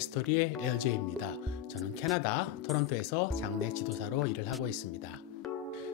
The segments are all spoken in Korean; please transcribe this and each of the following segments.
장례스토리의 LJ입니다. 저는 캐나다 토론토에서 장례 지도사로 일을 하고 있습니다.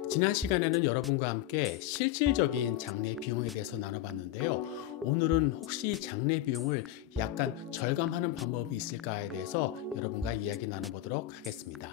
지난 시간에는 여러분과 함께 실질적인 장례 비용에 대해서 나눠봤는데요. 오늘은 혹시 장례 비용을 약간 절감하는 방법이 있을까에 대해서 여러분과 이야기 나눠보도록 하겠습니다.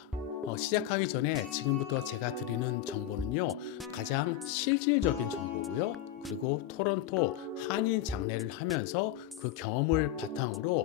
시작하기 전에 지금부터 제가 드리는 정보는요, 가장 실질적인 정보고요. 그리고 토론토 한인 장례를 하면서 그 경험을 바탕으로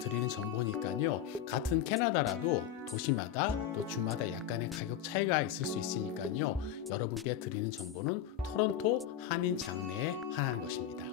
드리는 정보니까요. 같은 캐나다라도 도시마다 또 주마다 약간의 가격 차이가 있을 수 있으니까요. 여러분께 드리는 정보는 토론토 한인 장례에 한한 것입니다.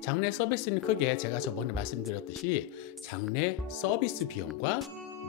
장례 서비스는 크게 제가 저번에 말씀드렸듯이 장례 서비스 비용과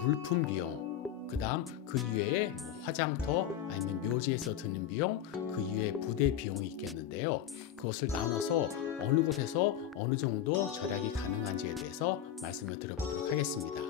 물품 비용, 그 다음 그 이외에 화장터 아니면 묘지에서 드는 비용, 그 이외에 부대 비용이 있겠는데요. 그것을 나눠서 어느 곳에서 어느 정도 절약이 가능한지에 대해서 말씀을 드려보도록 하겠습니다.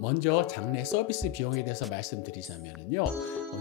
먼저 장례 서비스 비용에 대해서 말씀드리자면요,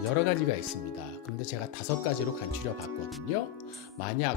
여러 가지가 있습니다. 그런데 제가 5가지로 간추려 봤거든요. 만약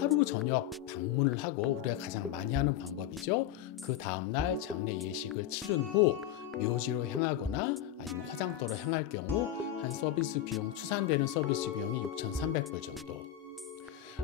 하루 저녁 방문을 하고 우리가 가장 많이 하는 방법이죠. 그 다음날 장례 예식을 치른 후 묘지로 향하거나 아니면 화장터로 향할 경우 한 서비스 비용, 추산되는 서비스 비용이 6,300불 정도.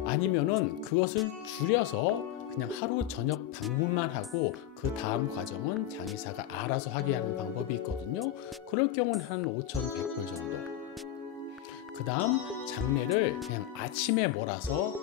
아니면은 그것을 줄여서 그냥 하루 저녁 방문만 하고 그 다음 과정은 장의사가 알아서 하게 하는 방법이 있거든요. 그럴 경우는 한 5,100불 정도. 그 다음 장례를 그냥 아침에 몰아서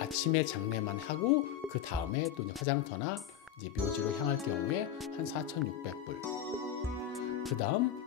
아침에 장례만 하고 그 다음에 또 이제 화장터나 이제 묘지로 향할 경우에 한 4,600불. 그 다음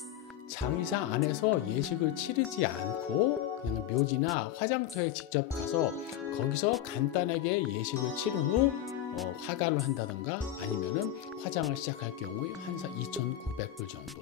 장의사 안에서 예식을 치르지 않고 그냥 묘지나 화장터에 직접 가서 거기서 간단하게 예식을 치른 후 화가를 한다던가 아니면은 화장을 시작할 경우에 한 2,900불 정도.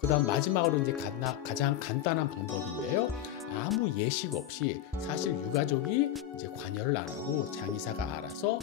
그 다음 마지막으로 이제 가장 간단한 방법인데요. 아무 예식 없이 사실 유가족이 이제 관여를 안 하고 장의사가 알아서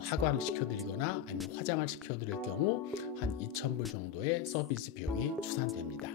하관을 시켜드리거나 아니면 화장을 시켜드릴 경우 한 2,000불 정도의 서비스 비용이 추산됩니다.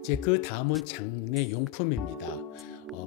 이제 그 다음은 장례 용품입니다.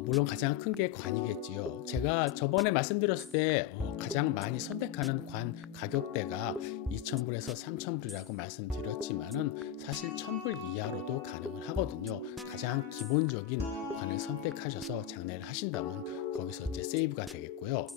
물론 가장 큰 게 관이겠지요. 제가 저번에 말씀드렸을 때 가장 많이 선택하는 관 가격대가 2,000불에서 3,000불이라고 말씀드렸지만은 사실 1,000불 이하로도 가능을 하거든요. 가장 기본적인 관을 선택하셔서 장례를 하신다면 거기서 이제 세이브가 되겠고요.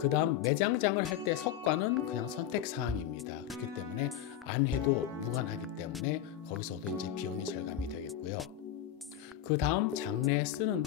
그 다음 매장장을 할 때 석관은 그냥 선택 사항입니다. 그렇기 때문에 안 해도 무관하기 때문에 거기서도 이제 비용이 절감이 되겠고요. 그 다음 장례에 쓰는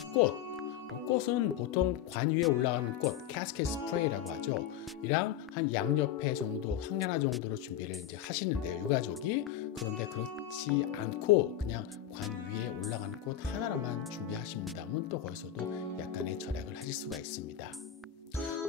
꽃은 보통 관 위에 올라가는 꽃, 캐스켓 스프레이라고 하죠. 이랑 한 양옆에 정도, 항야나 정도로 준비를 이제 하시는데요, 유가족이. 그런데 그렇지 않고 그냥 관 위에 올라가는 꽃 하나로만 준비하신다면 또 거기서도 약간의 절약을 하실 수가 있습니다.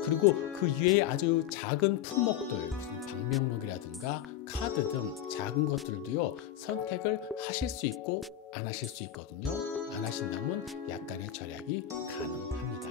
그리고 그 이외에 아주 작은 품목들, 방명록이라든가 카드 등 작은 것들도요, 선택을 하실 수 있고 안 하실 수 있거든요. 안 하신다면 약간의 절약이 가능합니다.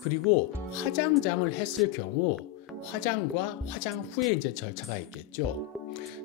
그리고 화장장을 했을 경우 화장과 화장 후에 이제 절차가 있겠죠.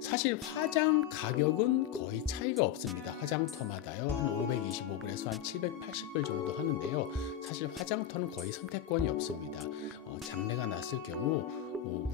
사실 화장 가격은 거의 차이가 없습니다. 화장터마다요, 한 525불에서 한 780불 정도 하는데요. 사실 화장터는 거의 선택권이 없습니다. 장례가 났을 경우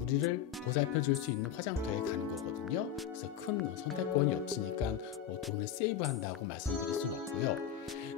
우리를 보살펴 줄 수 있는 화장터에 가는 거거든요. 그래서 큰 선택권이 없으니까 돈을 세이브한다고 말씀드릴 수는 없고요.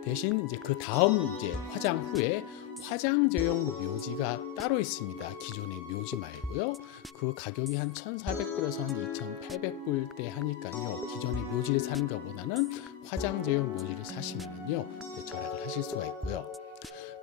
대신 이제 그 다음 이제 화장 후에 화장제용 묘지가 따로 있습니다. 기존의 묘지 말고요. 그 가격이 한 1,400불에서 한 2,800불대 하니까요. 기존의 묘지를 사는 것보다는 화장제용 묘지를 사시면요, 절약을 하실 수가 있고요.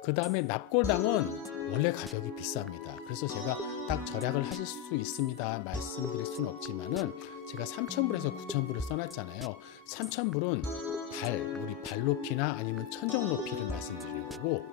그 다음에 납골당은 원래 가격이 비쌉니다. 그래서 제가 딱 절약을 하실 수 있습니다 말씀드릴 수는 없지만은 제가 3,000불에서 9,000불을 써놨잖아요. 3,000불은 우리 발 높이나 아니면 천정 높이를 말씀드리는 거고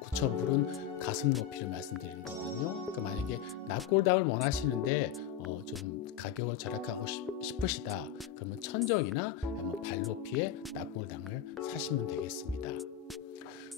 9,000불은 가슴 높이를 말씀드리는 거거든요. 그러니까 만약에 납골당을 원하시는데 좀 가격을 절약하고 싶으시다, 그러면 천정이나 발 높이의 납골당을 사시면 되겠습니다.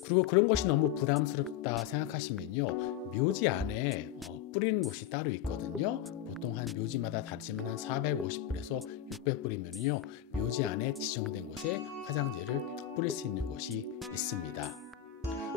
그리고 그런 것이 너무 부담스럽다 생각하시면요, 묘지 안에 뿌리는 곳이 따로 있거든요. 보통 한 묘지마다 다르지만 한 450불에서 600불이면요, 묘지 안에 지정된 곳에 화장제를 뿌릴 수 있는 곳이 있습니다.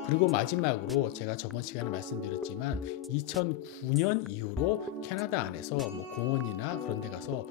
그리고 마지막으로 제가 저번 시간에 말씀드렸지만 2009년 이후로 캐나다 안에서 뭐 공원이나 그런 데 가서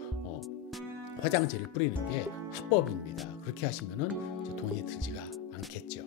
화장지를 뿌리는 게 합법입니다. 그렇게 하시면은 이제 돈이 들지가 않겠죠.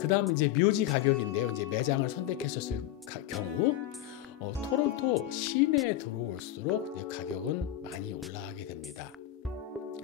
그 다음 이제 묘지 가격인데요. 이제 매장을 선택했었을 경우 토론토 시내에 들어올수록 이제 가격은 많이 올라가게 됩니다.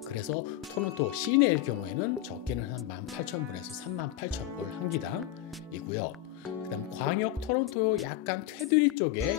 그래서 토론토 시내일 경우에는 적게는 한 18,000불에서 38,000불 한 기당이고요. 그 다음 광역 토론토 약간 테두리 쪽에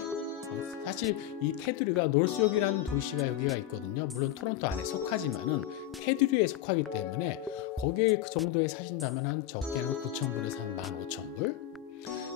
사실 이 테두리가 놀스욕이라는 도시가 여기가 있거든요. 물론 토론토 안에 속하지만은 테두리에 속하기 때문에 거기에 그 정도에 사신다면 한 적게는 9,000불에서 한 15,000불.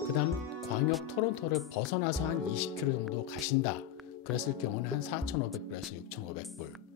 그 다음 광역 토론토를 벗어나서 한 20km 정도 가신다. 그랬을 경우는 한 4,500불에서 6,500불.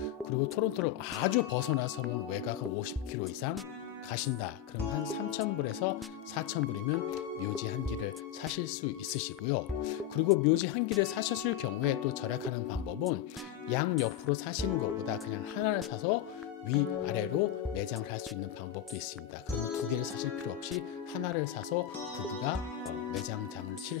그리고 토론토를 아주 벗어나서는 외곽 한 50km 이상 가신다. 그럼 한 3,000불에서 4,000불이면 묘지 한 기를 사실 수 있으시고요. 그리고 묘지 한 기를 사셨을 경우에 또 절약하는 방법은 양 옆으로 사시는 것보다 그냥 하나를 사서 위아래로 매장을 할 수 있는 방법도 있습니다. 그러면 두 개를 사실 필요 없이 하나를 사서 부부가 매장장을 칠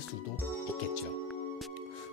수도 있겠죠.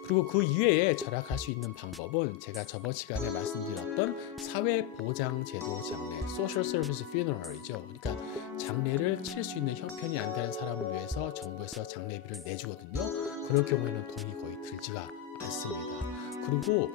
그리고 그 이외에 절약할 수 있는 방법은 제가 저번 시간에 말씀드렸던 사회보장제도 장례, Social Service Funeral이죠. 그러니까 장례를 칠 수 있는 형편이 안 되는 사람을 위해서 정부에서 장례비를 내주거든요. 그럴 경우에는 돈이 거의 들지가 않습니다. 그리고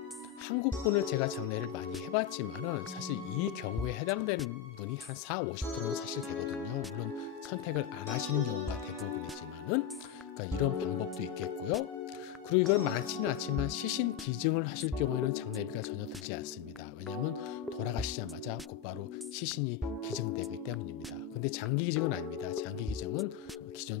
한국분을 제가 장례를 많이 해봤지만은 사실 이 경우에 해당되는 분이 한 40-50%는 사실 되거든요. 물론 선택을 안 하시는 경우가 대부분이지만은 그러니까 이런 방법도 있겠고요. 그리고 이건 많지는 않지만 시신 기증을 하실 경우에는 장례비가 전혀 들지 않습니다. 왜냐하면 돌아가시자마자 곧바로 시신이 기증되기 때문입니다. 근데 장기 기증은 아닙니다. 장기 기증은 기존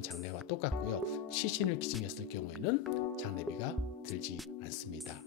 장례와 똑같고요. 시신을 기증했을 경우에는 장례비가 들지 않습니다.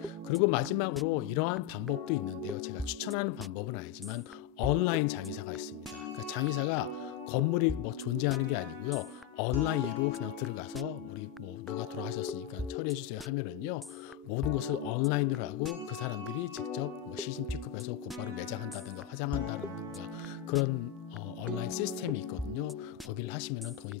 그리고 마지막으로 이러한 방법도 있는데요. 제가 추천하는 방법은 아니지만 온라인 장의사가 있습니다. 그러니까 장의사가 건물이 뭐 존재하는 게 아니고요. 온라인으로 그냥 들어가서 우리 뭐 누가 돌아가셨으니까 처리해 주세요 하면은요 모든 것을 온라인으로 하고 그 사람들이 직접 뭐 시신 픽업해서 곧바로 매장한다든가 화장한다든가 그런 온라인 시스템이 있거든요. 거기를 하시면은 돈이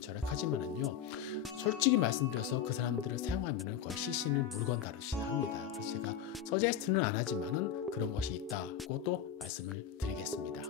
절약하지만은요 솔직히 말씀드려서 그 사람들을 사용하면은 거의 시신을 물건 다루시나 합니다. 그래서 제가 서제스트는 안 하지만은 그런 것이 있다고 또 말씀을 드리겠습니다.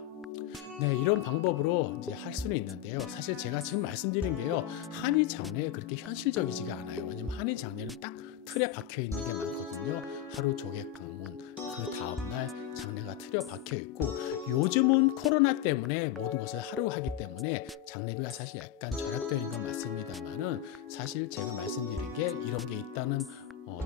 네, 이런 방법으로 이제 할 수는 있는데요. 사실 제가 지금 말씀드린 게요. 한의 장례에 그렇게 현실적이지가 않아요. 왜냐면 한의 장례는 딱 틀에 박혀 있는 게 많거든요. 하루 조객 방문, 그 다음날 장례가 틀에 박혀 있고 요즘은 코로나 때문에 모든 것을 하루 하기 때문에 장례비가 사실 약간 절약되는 건 맞습니다만은 사실 제가 말씀드린 게 이런 게 있다는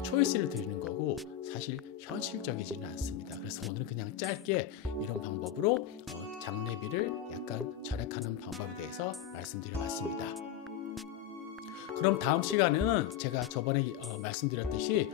초이스를 드리는 거고 사실 현실적이지는 않습니다. 그래서 오늘은 그냥 짧게 이런 방법으로 장례비를 약간 절약하는 방법에 대해서 말씀드려봤습니다. 그럼 다음 시간에는 제가 저번에 말씀드렸듯이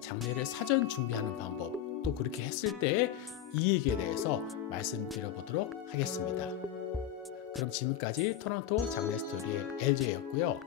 장례를 사전 준비하는 방법 또 그렇게 했을 때의 이익에 대해서 말씀드려보도록 하겠습니다. 그럼 지금까지 토론토 장례 스토리의 LJ였고요.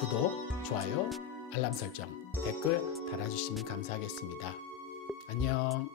구독, 좋아요, 알람 설정, 댓글 달아주시면 감사하겠습니다. 안녕.